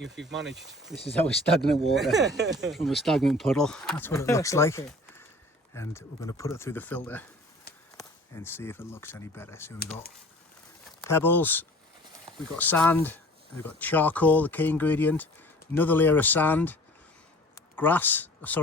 If you've managed. This is our stagnant water from a stagnant puddle. That's what it looks like. And we're going to put it through the filter and see if it looks any better. So we've got pebbles, we've got sand, we've got charcoal, the key ingredient, another layer of sand,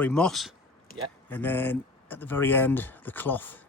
moss, Yeah. and then at the very end the cloth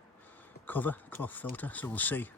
cover, cloth filter. So we'll see.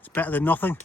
It's better than nothing.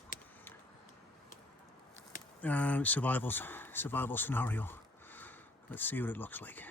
Survival scenario. Let's see what it looks like.